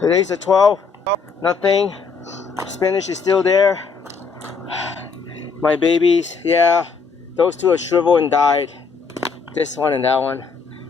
Today's the 12th. Nothing. Spinach is still there. My babies, yeah, those two are shriveled and died. This one and that one.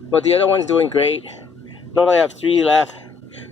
But the other one's doing great. Not only I have 3 left,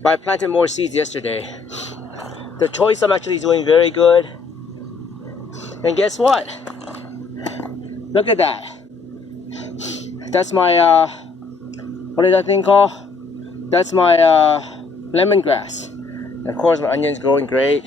but I planted more seeds yesterday. The choice I'm actually doing very good. And guess what? Look at that. That's my, what is that thing called? That's my lemongrass. And of course my onion's growing great.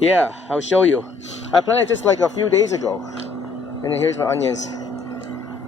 Yeah, I'll show you. I planted just like a few days ago. And then here's my onions.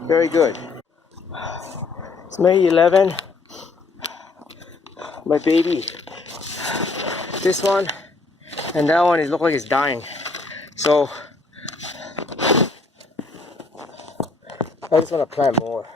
Very good. It's May 11. My baby. This one and that one, it looks like it's dying. So I just want to plant more.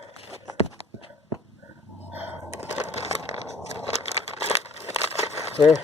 There.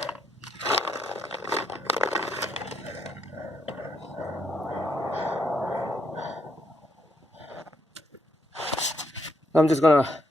I'm just gonna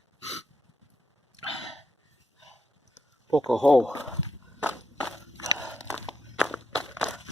poke a hole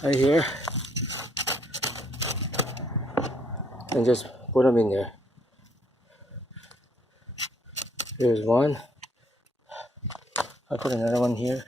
right here and just put them in there. Here's one. I'll put another one here.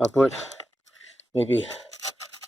I'll put maybe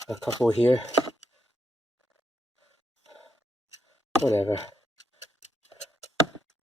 a couple here. Whatever.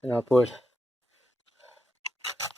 And I'll put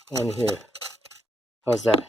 one here. How's that?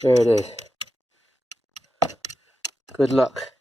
There it is. Good luck.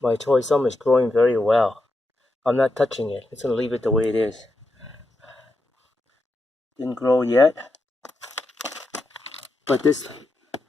My choi sum is growing very well. I'm not touching it. It's gonna leave it the way it is. Didn't grow yet, but this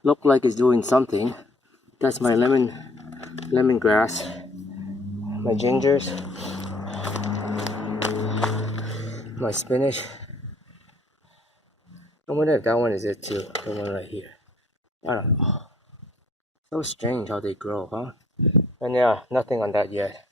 looked like it's doing something. That's my lemongrass, my gingers, my spinach. I wonder if that one is it too, the one right here. I don't know. So strange how they grow, huh? And yeah, nothing on that yet.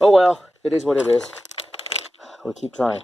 Oh well, it is what it is. We'll keep trying.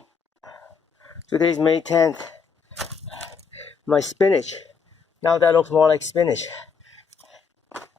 Today's May 10th. My spinach. Now that looks more like spinach.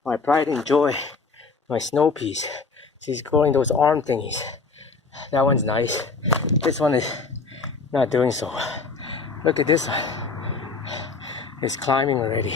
My pride and joy. My snow peas. She's growing those arm thingies. That one's nice. This one is not doing so. Look at this one. It's climbing already.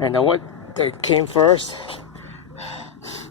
And the one that came first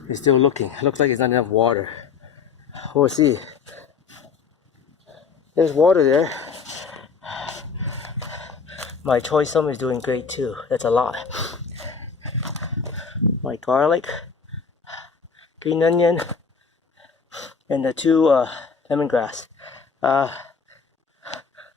is still looking. Looks like it's not enough water. We'll see. There's water there. My choi sum is doing great too. That's a lot. My garlic, green onion, and the 2 lemongrass.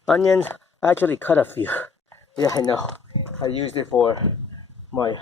Onions, I actually cut a few. Yeah, I know. I used it for my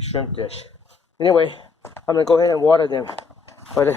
shrimp dish. Anyway, I'm gonna go ahead and water them. But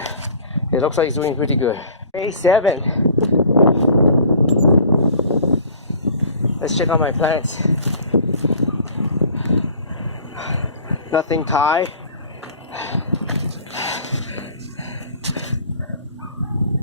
it looks like it's doing pretty good. Day 7. Let's check out my plants. Nothing Thai.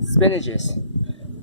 Spinaches.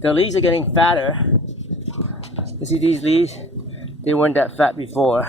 The leaves are getting fatter. You see these leaves? They weren't that fat before.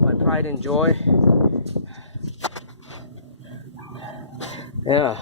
My pride and joy. Yeah.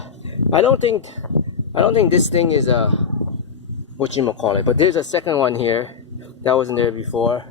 I don't think this thing is a whatchamacallit, but there's a second one here that wasn't there before.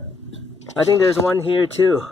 I think there's one here too.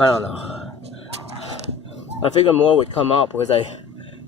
I don't know. I figured more would come up because I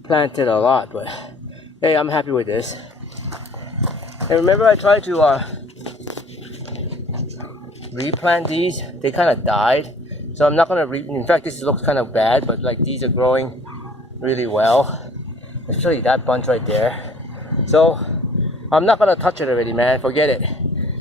planted a lot, but hey, I'm happy with this. And remember I tried to replant these. They kind of died, so I'm not gonna in fact, this looks kind of bad, but like these are growing really well, especially that bunch right there. So I'm not gonna touch it already, man. Forget it.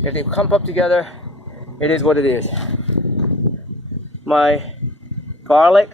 If they clump up together, it is what it is. My garlic,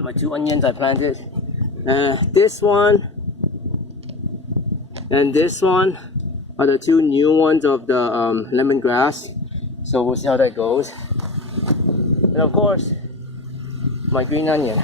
my 2 onions I planted, This one and this one are the two new ones of the lemongrass. So we'll see how that goes. And of course, my green onion.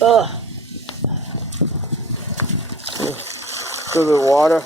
A little bit of water.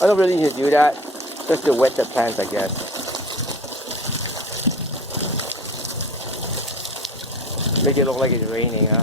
I don't really need to do that, just to wet the plants, I guess. Make it look like it's raining, huh?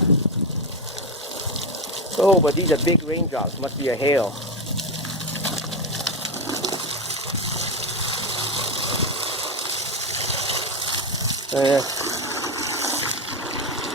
Oh, but these are big raindrops. Must be a hail. You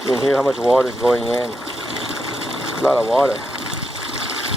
can hear how much water is going in. A lot of water.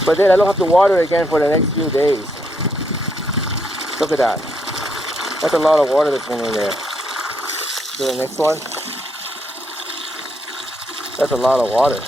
But then I don't have to water again for the next few days. Look at that. That's a lot of water that's in there. Do the next one. That's a lot of water.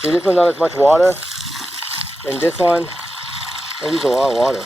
See, this one not as much water. And this one, that needs a lot of water.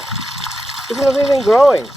This one isn't even growing.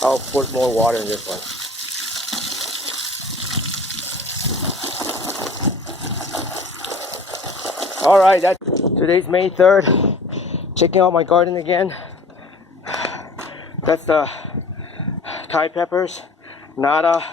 I'll put more water in this one. Alright, today's May 3rd. Checking out my garden again. That's the Thai peppers. Nada.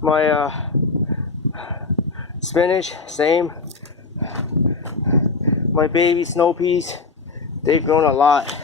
My spinach, same. My baby snow peas, they've grown a lot.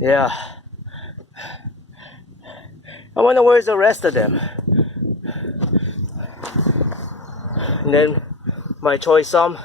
Yeah. I wonder where's the rest of them. And then my choi some.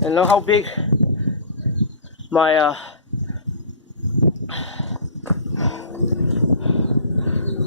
And look how big my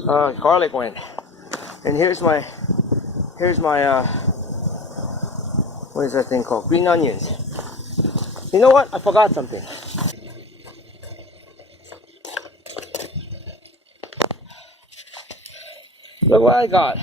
garlic went. And here's my what is that thing called? Green onions. You know what? I forgot something. Look what I got.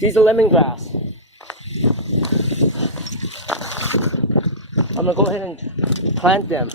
These are lemongrass. I'm gonna go ahead and plant them.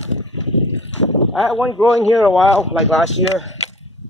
I had one growing here a while, like last year,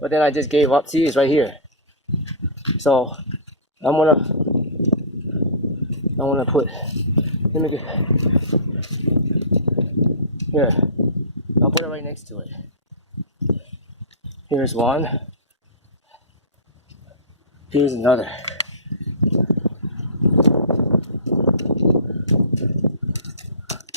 but then I just gave up. See, it's right here. So I'm gonna put. Let me get here. I'll put it right next to it. Here's one. Here's another.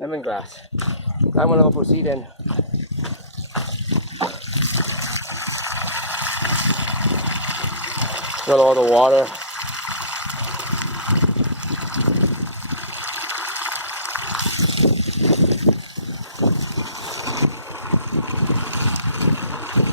Lemongrass. I'm gonna go proceed and fill all the water.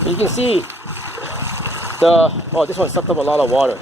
You can see this one sucked up a lot of water.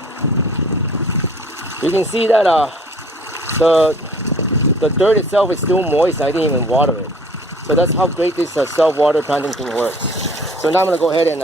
You can see that the dirt itself is still moist. I didn't even water it. So that's how great this self-water planting thing works. So now I'm gonna go ahead and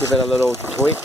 give it a little tweak.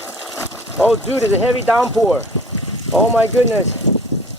Oh dude, it's a heavy downpour. Oh my goodness.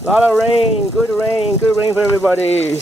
A lot of rain, good rain for everybody.